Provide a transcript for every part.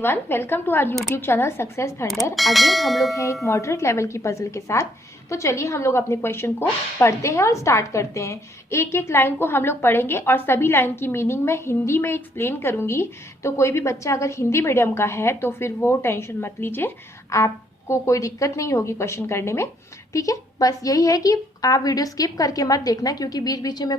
Everyone, welcome to our YouTube channel success thunder. Again हम लोग हैं एक मॉडरेट लेवल की पजल के साथ। तो चलिए हम लोग अपने क्वेश्चन को पढ़ते हैं और स्टार्ट करते हैं। एक एक लाइन को हम लोग पढ़ेंगे और सभी लाइन की मीनिंग मैं हिंदी में एक्सप्लेन करूंगी। तो कोई भी बच्चा अगर हिंदी मीडियम का है तो फिर वो टेंशन मत लीजिए, आपको कोई दिक्कत नहीं होगी क्वेश्चन करने में। ठीक है, बस यही है कि आप वीडियो स्किप करके मत देखना, क्योंकि बीच बीच में मैं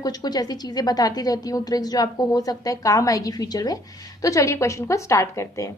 कुछ कुछ ऐसी चीज़ें बताती रहती हूँ, ट्रिक्स जो आपको हो सकता है काम आएगी फ्यूचर में। तो चलिए क्वेश्चन को स्टार्ट करते हैं।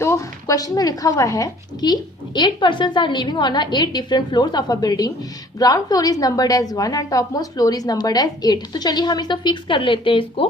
तो क्वेश्चन में लिखा हुआ है कि 8 persons are living on 8 different floors of a building. Ground floor is numbered as 1 and top most floor is numbered as 8। तो चलिए हम इसको फिक्स कर लेते हैं इसको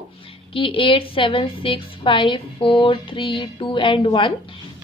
कि 8 7 6 5 4 3 2 एंड 1।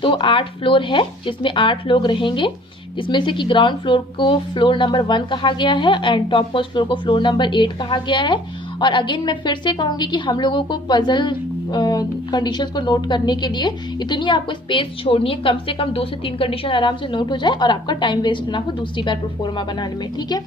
तो 8 फ्लोर है जिसमें 8 लोग रहेंगे, जिसमें से कि ग्राउंड फ्लोर को फ्लोर नंबर 1 कहा गया है एंड टॉप मोस्ट फ्लोर को फ्लोर नंबर 8 कहा गया है। और अगेन मैं फिर से कहूँगी कि हम लोगों को पजल कंडीशंस को नोट करने के लिए इतनी आपको स्पेस छोड़नी है, कम से कम 2 से 3 कंडीशन आराम से नोट हो जाए और आपका टाइम वेस्ट ना हो दूसरी बार प्रोफोर्मा बनाने में। ठीक है,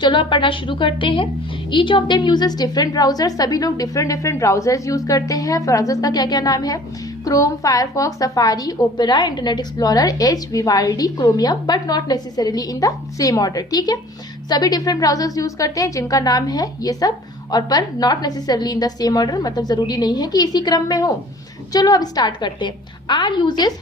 चलो अब पढ़ना शुरू करते हैं। Each of them uses different browser. सभी लोग डिफरेंट डिफरेंट ब्राउजर्स यूज करते हैं। ब्राउजर्स का क्या क्या नाम है? Chrome, Firefox, Safari, Opera, Internet Explorer, Edge, Vivaldi, Chromium, but not necessarily in the same order. ठीक है, सभी डिफरेंट ब्राउजर्स यूज करते हैं जिनका नाम है ये सब, और पर not necessarily in the same order, मतलब जरूरी नहीं है कि इसी क्रम में हो। चलो अब स्टार्ट करते हैं। R uses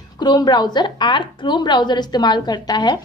Chrome browser. R Chrome browser इस्तेमाल करता है।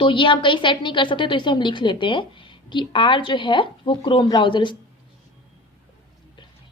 तो ये हम कहीं सेट नहीं कर सकते, तो इसे हम लिख लेते हैं कि आर जो है वो क्रोम ब्राउजर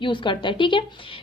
यूज करता है। ठीक है,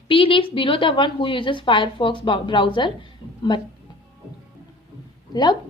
P lives below the one who uses Firefox browser. मतलब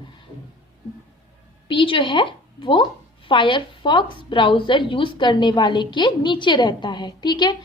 पी जो है वो फायरफॉक्स ब्राउजर यूज करने वाले के नीचे रहता है। ठीक है,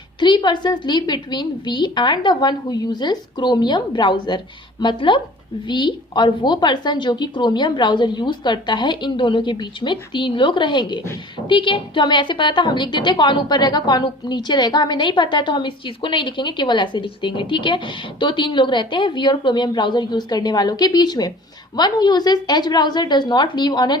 3 persons live between V and the one who uses Chromium browser. मतलब वी और वो पर्सन जो कि क्रोमियम ब्राउजर यूज करता है, इन दोनों के बीच में 3 लोग रहेंगे। ठीक है, तो हमें ऐसे पता था, हम लिख देते हैं कौन ऊपर रहेगा कौन नीचे रहेगा। हमें नहीं पता है तो हम इस चीज को नहीं लिखेंगे, केवल ऐसे लिख देंगे। ठीक है, तो 3 लोग रहते हैं वी और क्रोमियम ब्राउजर यूज करने वालों के बीच में। One who uses as browser does not live on an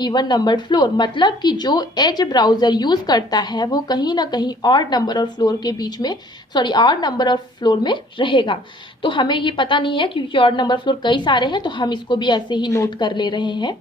even numbered floor. मतलब कि जो एज ब्राउजर यूज करता है वो कहीं ना कहीं ऑड नंबर और फ्लोर के बीच में, ऑड नंबर और फ्लोर में रहेगा। तो हमें ये पता नहीं है क्योंकि ऑड नंबर फ्लोर कई सारे हैं, तो हम इसको भी ऐसे ही नोट कर ले रहे हैं।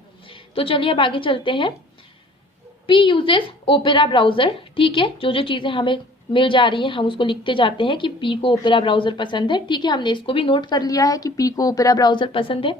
तो चलिए अब आगे चलते हैं। P uses opera browser. ठीक है, जो जो चीजें हमें मिल जा रही है हम उसको लिखते जाते हैं कि पी को ओपेरा ब्राउजर पसंद है। ठीक है, हमने इसको भी नोट कर लिया है कि पी को ओपेरा ब्राउजर पसंद है।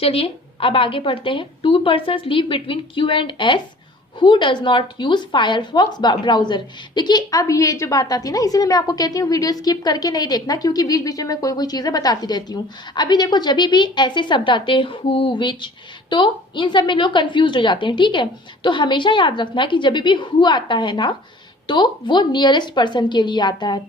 चलिए अब आगे पढ़ते हैं। 2 persons live between Q and S who does not use Firefox browser. देखिए अब ये जो बात आती है ना, इसलिए मैं आपको कहती हूँ वीडियो स्किप करके नहीं देखना, क्योंकि बीच बीच में मैं कोई कोई चीजें बताती रहती हूँ। अभी देखो, जब भी ऐसे शब्द आते हैं हु, विच, तो इन सब में लोग कंफ्यूज हो जाते हैं। ठीक है, तो हमेशा याद रखना कि जब भी हु आता है ना तो वो नियरेस्ट पर्सन के लिए आता है।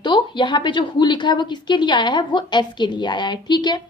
तो यहाँ पे जो हु लिखा है वो किसके लिए आया है? वो एस के लिए आया है। ठीक है,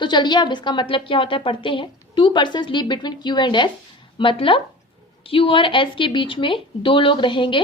तो चलिए अब इसका मतलब क्या होता है पढ़ते हैं। 2 persons live between Q and S. मतलब क्यू और एस के बीच में 2 लोग रहेंगे।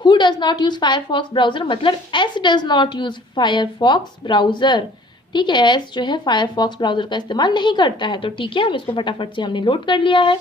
Who does not use Firefox browser. मतलब S does not use Firefox browser. ठीक है, एस जो है फायरफॉक्स ब्राउजर का इस्तेमाल नहीं करता है। तो ठीक है, हम इसको फटाफट से हमने नोट कर लिया है।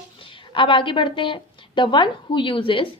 अब आगे बढ़ते हैं। The one who uses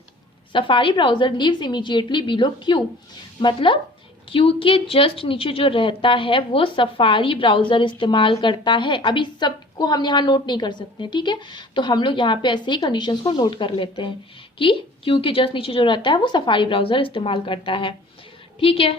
Safari browser lives immediately below Q. मतलब क्यू के जस्ट नीचे जो रहता है वो सफारी ब्राउजर इस्तेमाल करता है। अभी सबको हम यहाँ नोट नहीं कर सकते हैं। ठीक है, तो हम लोग यहाँ पे ऐसे ही कंडीशंस को नोट कर लेते हैं कि क्यू के जस्ट नीचे जो रहता है वो सफारी ब्राउजर इस्तेमाल करता है। ठीक है,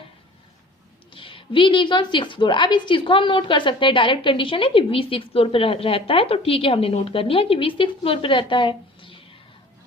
we lives on 6th floor. अब इस चीज को हम नोट कर सकते हैं, डायरेक्ट कंडीशन है कि वी 6th फ्लोर पे रहता है। तो ठीक है, हमने नोट कर लिया कि वी 6th फ्लोर पे रहता है।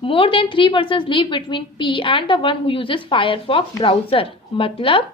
More than 3 persons live between P and the one who uses Firefox browser. मतलब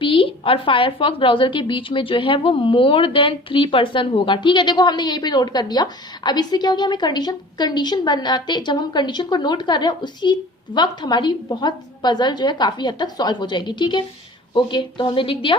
पी और फायरफॉक्स ब्राउजर के बीच में जो है वो मोर देन 3 person होगा। ठीक है, देखो हमने यहीं पे नोट कर लिया। अब इससे क्या हो गया, हमें कंडीशन बनाते, जब हम कंडीशन को नोट कर रहे हैं उसी वक्त हमारी बहुत पजल जो है काफी हद तक सॉल्व हो जाएगी। ठीक है, ओके, तो हमने लिख दिया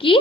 कि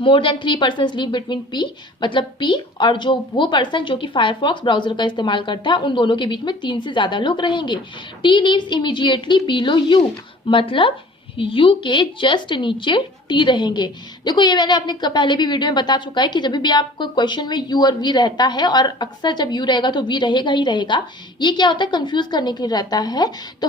more than 3 persons live between P, मतलब पी और जो वो पर्सन जो कि फायरफॉक्स ब्राउजर का इस्तेमाल करता है उन दोनों के बीच में 3 से ज्यादा लोग रहेंगे। T lives immediately below U. मतलब यू के जस्ट नीचे टी रहेंगे। देखो ये मैंने अपने पहले भी वीडियो में बता चुका है कि जब भी आपको क्वेश्चन में यू और वी रहता है, और अक्सर जब यू रहेगा तो वी रहेगा ही रहेगा, ये क्या होता है कंफ्यूज करने के लिए रहता है। तो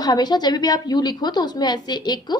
हमेशा जब भी आप यू लिखो तो उसमें ऐसे एक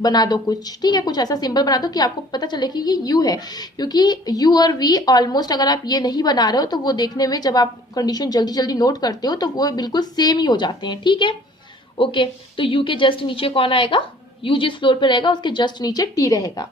बना दो कुछ, ठीक है, कुछ ऐसा सिंबल बना दो कि आपको पता चले कि ये यू है, क्योंकि यू और वी ऑलमोस्ट अगर आप ये नहीं बना रहे हो तो वो देखने में जब आप कंडीशन जल्दी जल्दी नोट करते हो तो वो बिल्कुल सेम ही हो जाते हैं, ठीक है। ओके, तो यू के जस्ट नीचे कौन आएगा, यू जिस फ्लोर पे रहेगा उसके जस्ट नीचे टी रहेगा।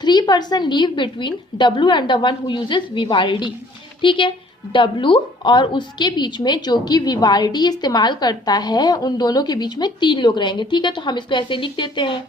3% leave between W and the one who uses Vivaldi, ठीक है, डब्ल्यू और उसके बीच में जो कि विवाल्डी इस्तेमाल करता है, उन दोनों के बीच में 3 लोग रहेंगे, ठीक है, तो हम इसको ऐसे लिख देते हैं।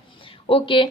Okay,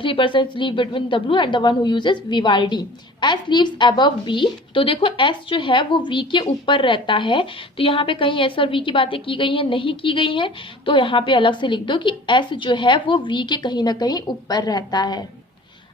3% leave between W and the one who uses Vivaldi. S leaves above V, तो देखो एस जो है वो वी के ऊपर रहता है, तो यहाँ पे कहीं एस और वी की बातें की गई हैं, नहीं की गई हैं, तो यहाँ पे अलग से लिख दो कि एस जो है वो वी के कहीं ना कहीं ऊपर रहता है।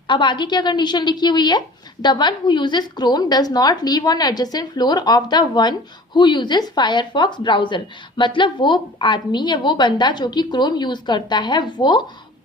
अब आगे क्या कंडीशन लिखी हुई है, the one who uses Chrome does not leave on adjacent floor of the one who uses Firefox browser, मतलब वो आदमी या वो बंदा जो कि क्रोम यूज करता है वो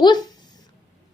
उस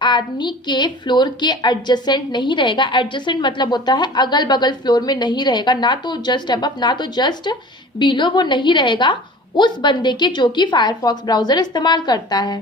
आदमी के फ्लोर के एडजेसेंट नहीं रहेगा। एडजेसेंट मतलब होता है अगल बगल फ्लोर में नहीं रहेगा, ना तो जस्ट अबव ना तो जस्ट बिलो, वो नहीं रहेगा उस बंदे के जो कि फायरफॉक्स ब्राउजर इस्तेमाल करता है।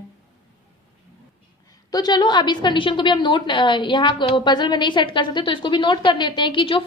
तो चलो अब इस कंडीशन को भी हम नोट यहाँ पजल में नहीं सेट कर सकते तो इसको भी नोट कर लेते हैं कि जो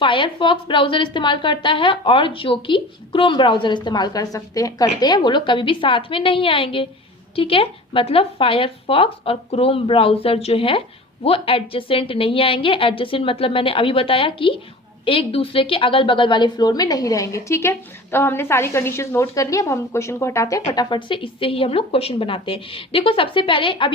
फायरफॉक्स ब्राउजर इस्तेमाल करता है और जो कि क्रोम ब्राउजर इस्तेमाल करते हैं वो लोग कभी भी साथ में नहीं आएंगे, ठीक है, मतलब फायरफॉक्स और क्रोम ब्राउजर जो है वो एडजेसेंट नहीं आएंगे। एडजेसेंट मतलब मैंने अभी बताया कि एक दूसरे के अगल बगल वाले फ्लोर में नहीं रहेंगे, ठीक है। तो हमने सारी कंडीशंस नोट कर ली, अब हम क्वेश्चन को हटाते हैं फटाफट से, इससे ही हम लोग क्वेश्चन बनाते हैं। देखो सबसे पहले अब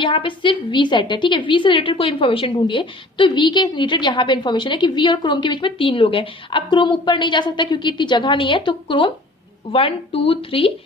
यहाँ पे सिर्फ वी सेट है, ठीक है, वी से रिलेटेड कोई इन्फॉर्मेशन ढूंढिए, तो वी के रिलेटेड यहाँ पे इन्फॉर्मेशन है कि वी और क्रोम के बीच में 3 लोग हैं। अब क्रोम ऊपर नहीं जा सकता क्योंकि इतनी जगह नहीं है, तो क्रोम 1 2 3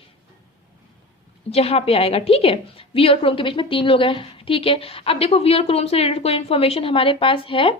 यहाँ पे आएगा, ठीक है, वी और क्रोम के बीच में 3 लोग हैं, ठीक है। अब देखो वी और क्रोम से रिलेटेड कोई इन्फॉर्मेशन हमारे पास है,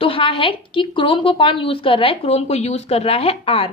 तो हाँ है कि क्रोम को कौन यूज कर रहा है, क्रोम को यूज कर रहा है आर,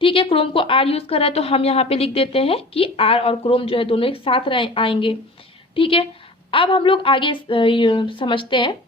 ठीक है, क्रोम को आर यूज कर रहा है, तो हम यहाँ पे लिख देते हैं कि आर और क्रोम जो है दोनों एक साथ आएंगे, ठीक है। अब हम लोग आगे समझते हैं,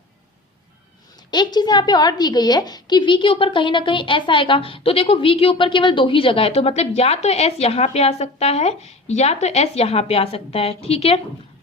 एक चीज यहाँ पे और दी गई है कि V के ऊपर कहीं ना कहीं S आएगा, तो देखो V के ऊपर केवल 2 ही जगह है, तो मतलब या तो S यहाँ पे आ सकता है या तो S यहाँ पे आ सकता है, ठीक है,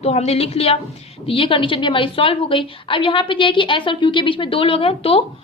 तो हमने लिख लिया, तो ये कंडीशन भी हमारी सॉल्व हो गई। अब यहाँ पे दिया है कि S और Q के बीच में 2 लोग हैं, तो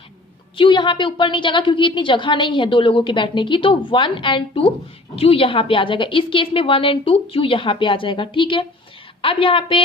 Q यहाँ पे ऊपर नहीं जाएगा क्योंकि इतनी जगह नहीं है 2 लोगों के बैठने की, तो 1 और 2 Q यहाँ पे आ जाएगा, इस केस में 1 और 2 Q यहाँ पे आ जाएगा, ठीक है। अब यहाँ पे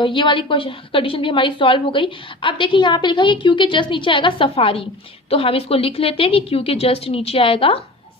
ये वाली कंडीशन भी हमारी सॉल्व हो गई। अब देखिए यहाँ पे लिखा है कि क्यू के जस्ट नीचे आएगा सफारी, तो हम इसको लिख लेते हैं कि क्यू के जस्ट नीचे आएगा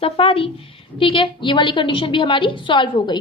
सफारी, ठीक है, ये वाली कंडीशन भी हमारी सॉल्व हो गई,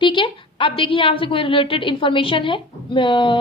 ठीक है। अब देखिए यहाँ से कोई रिलेटेड इन्फॉर्मेशन है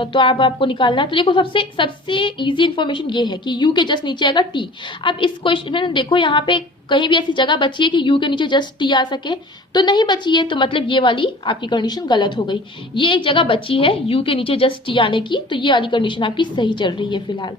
तो आप आपको निकालना है, तो देखो सबसे इजी इन्फॉर्मेशन ये है कि यू के जस्ट नीचे आएगा टी। अब इस क्वेश्चन में देखो यहाँ पे कहीं भी ऐसी जगह बची है कि यू के नीचे जस्ट टी आ सके, तो नहीं बची है, तो मतलब ये वाली आपकी कंडीशन गलत हो गई। ये एक जगह बची है यू के नीचे जस्ट टी आने की, तो ये वाली कंडीशन आपकी सही चल रही है फिलहाल।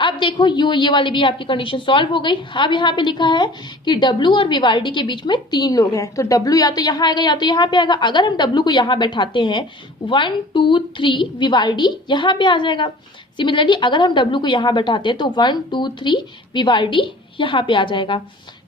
अब देखो ये वाली भी आपकी कंडीशन सॉल्व हो गई। अब यहाँ पे लिखा है कि डब्ल्यू और विवाल्डी के बीच में 3 लोग हैं, तो डब्ल्यू या तो यहाँ आएगा या तो यहाँ पे आएगा। अगर हम डब्ल्यू को यहाँ बैठाते हैं 1 2 3 विवाल्डी यहाँ पे आ जाएगा। सिमिलरली अगर हम डब्ल्यू को यहाँ बैठाते हैं तो 1 2 3 विवाल्डी यहाँ पे आ जाएगा,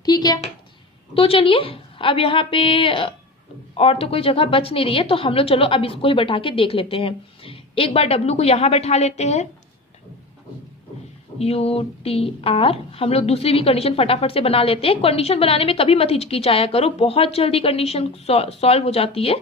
ठीक है। तो चलिए अब यहाँ पे और तो कोई जगह बच नहीं रही है, तो हम लोग चलो अब इसको ही बैठा के देख लेते हैं। एक बार डब्ल्यू को यहाँ बैठा लेते हैं UTR, हम लोग दूसरी भी कंडीशन फटाफट से बना लेते हैं। कंडीशन बनाने में कभी मत हिचकिचाया करो, बहुत जल्दी कंडीशन सॉल्व हो जाती है,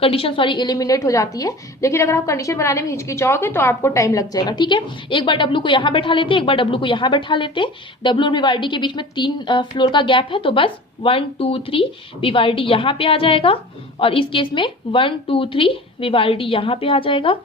कंडीशन एलिमिनेट हो जाती है, लेकिन अगर आप कंडीशन बनाने में हिचकिचाओगे तो आपको टाइम लग जाएगा, ठीक है। एक बार डब्ल्यू को यहाँ बैठा लेते हैं, एक बार डब्ल्यू को यहाँ बैठा लेते हैं। डब्ल्यू और विवाल्डी के बीच में 3 फ्लोर का गैप है, तो बस 1 2 3 विवाल्डी यहाँ पे आ जाएगा, और इस केस में 1 2 3 विवाल्डी यहाँ पे आ जाएगा,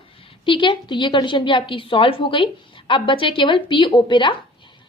ठीक है। तो ये कंडीशन भी आपकी सॉल्व हो गई। अब बचे केवल पी ओपेरा,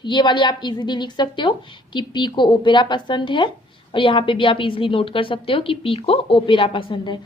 ये वाली आप इजीली लिख सकते हो कि पी को ओपेरा पसंद है, और यहाँ पे भी आप इजीली नोट कर सकते हो कि पी को ओपेरा पसंद है,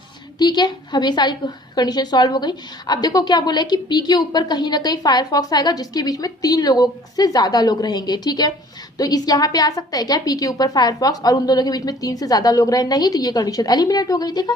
ठीक है। अब ये सारी कंडीशन सॉल्व हो गई। अब देखो क्या बोला है कि पी के ऊपर कहीं ना कहीं फायरफॉक्स आएगा जिसके बीच में 3 लोगों से ज्यादा लोग रहेंगे, ठीक है। तो इस यहाँ पे आ सकता है क्या पी के ऊपर फायरफॉक्स और उन दोनों के बीच में 3 से ज्यादा लोग रहे, नहीं, तो ये कंडीशन एलिमिनेट हो गई। देखा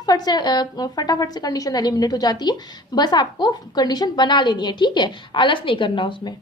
फटाफट से कंडीशन एलिमिनेट हो जाती है, बस आपको कंडीशन बना लेनी है, ठीक है, आलस नहीं करना उसमें।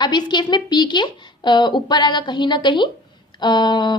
अब इस केस में पी के ऊपर आएगा कहीं ना कहीं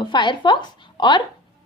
फायरफॉक्स, और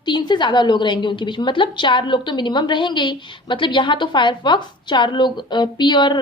3 से ज़्यादा लोग रहेंगे उनके बीच में, मतलब 4 लोग तो मिनिमम रहेंगे ही। मतलब यहाँ तो फायरफॉक्स 4 लोग, पी और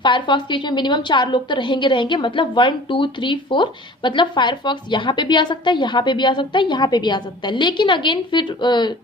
फायरफॉक्स के बीच में मिनिमम 4 लोग तो रहेंगे, मतलब 1 2 3 4, मतलब फायरफॉक्स यहाँ पे भी आ सकता है, यहाँ पे भी आ सकता है, यहाँ पे भी आ सकता है। लेकिन अगेन फिर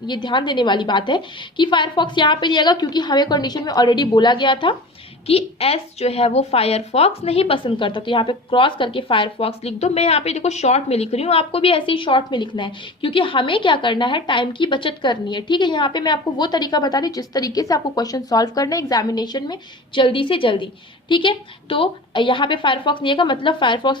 ये ध्यान देने वाली बात है कि फायरफॉक्स यहाँ पे नहीं आएगा, क्योंकि हमें कंडीशन में ऑलरेडी बोला गया था कि एस जो है वो फायरफॉक्स नहीं पसंद करता। तो यहाँ पे क्रॉस करके फायरफॉक्स लिख दो। मैं यहाँ पे देखो शॉर्ट में लिख रही हूँ, आपको भी ऐसे ही शॉर्ट में लिखना है, क्योंकि हमें क्या करना है, टाइम की बचत करनी है। ठीक है, यहाँ पे मैं आपको वो तरीका बता रही हूँ जिस तरीके से आपको क्वेश्चन सॉल्व करना है एग्जामिनेशन में जल्दी से जल्दी। ठीक है, तो यहाँ पे फायरफॉक्स नहीं आएगा, मतलब फायरफॉक्स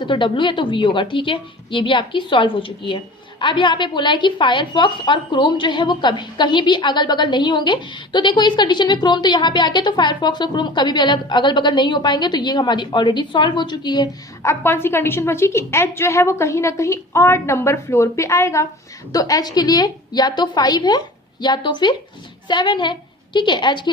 है तो W या तो V होगा। ठीक है, ये भी आपकी सॉल्व हो चुकी है। अब यहाँ पे बोला है कि फायरफॉक्स और क्रोम जो है वो कभी कहीं भी अगल बगल नहीं होंगे। तो देखो इस कंडीशन में क्रोम तो यहाँ पे आ गया, तो फायरफॉक्स और क्रोम कभी भी अगल बगल नहीं हो पाएंगे, तो ये हमारी ऑलरेडी सॉल्व हो चुकी है। अब कौन सी कंडीशन बची कि एच जो है वो कहीं ना कहीं ऑड नंबर फ्लोर पे आएगा। तो एच के लिए या तो 5 है या तो फिर 7 है। ठीक है, एच के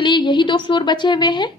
लिए यही 2 फ्लोर बचे हुए हैं।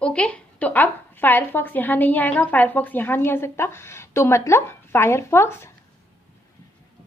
ओके, तो अब फायरफॉक्स यहाँ नहीं आएगा, फायरफॉक्स यहाँ नहीं आ सकता, तो मतलब फायरफॉक्स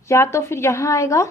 या तो फिर यहाँ आएगा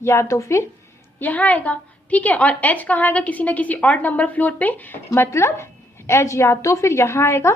या तो फिर यहाँ आएगा। ठीक है, और एच कहाँ आएगा, किसी ना किसी ऑड नंबर फ्लोर पे, मतलब एच या तो फिर यहाँ आएगा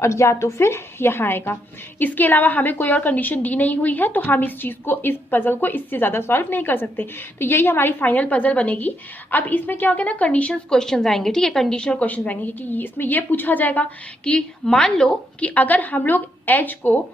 और या तो फिर यहाँ आएगा। इसके अलावा हमें कोई और कंडीशन दी नहीं हुई है, तो हम इस चीज़ को, इस पजल को इससे ज़्यादा सॉल्व नहीं कर सकते। तो यही हमारी फाइनल पजल बनेगी। अब इसमें क्या होगा ना, कंडीशंस क्वेश्चंस आएंगे। ठीक है, कंडीशनल क्वेश्चंस आएंगे, क्योंकि इसमें ये पूछा जाएगा कि मान लो कि अगर हम लोग एज को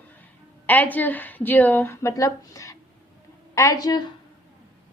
मतलब एज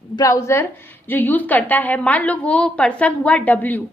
ब्राउज़र जो यूज़ करता है, मान लो वो पर्सन हुआ W,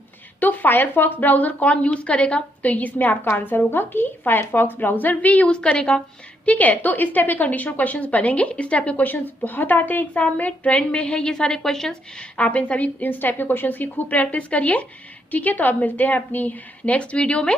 तो फायरफॉक्स ब्राउज़र कौन यूज़ करेगा, तो इसमें आपका आंसर होगा कि फायरफॉक्स ब्राउज़र V यूज़ करेगा। ठीक है, तो इस टाइप के कंडीशनल क्वेश्चंस बनेंगे। इस टाइप के क्वेश्चंस बहुत आते हैं एग्जाम में, ट्रेंड में है ये सारे क्वेश्चंस। आप इन टाइप के क्वेश्चंस की खूब प्रैक्टिस करिए। ठीक है, तो अब मिलते हैं अपनी नेक्स्ट वीडियो में।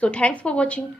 So thanks for watching.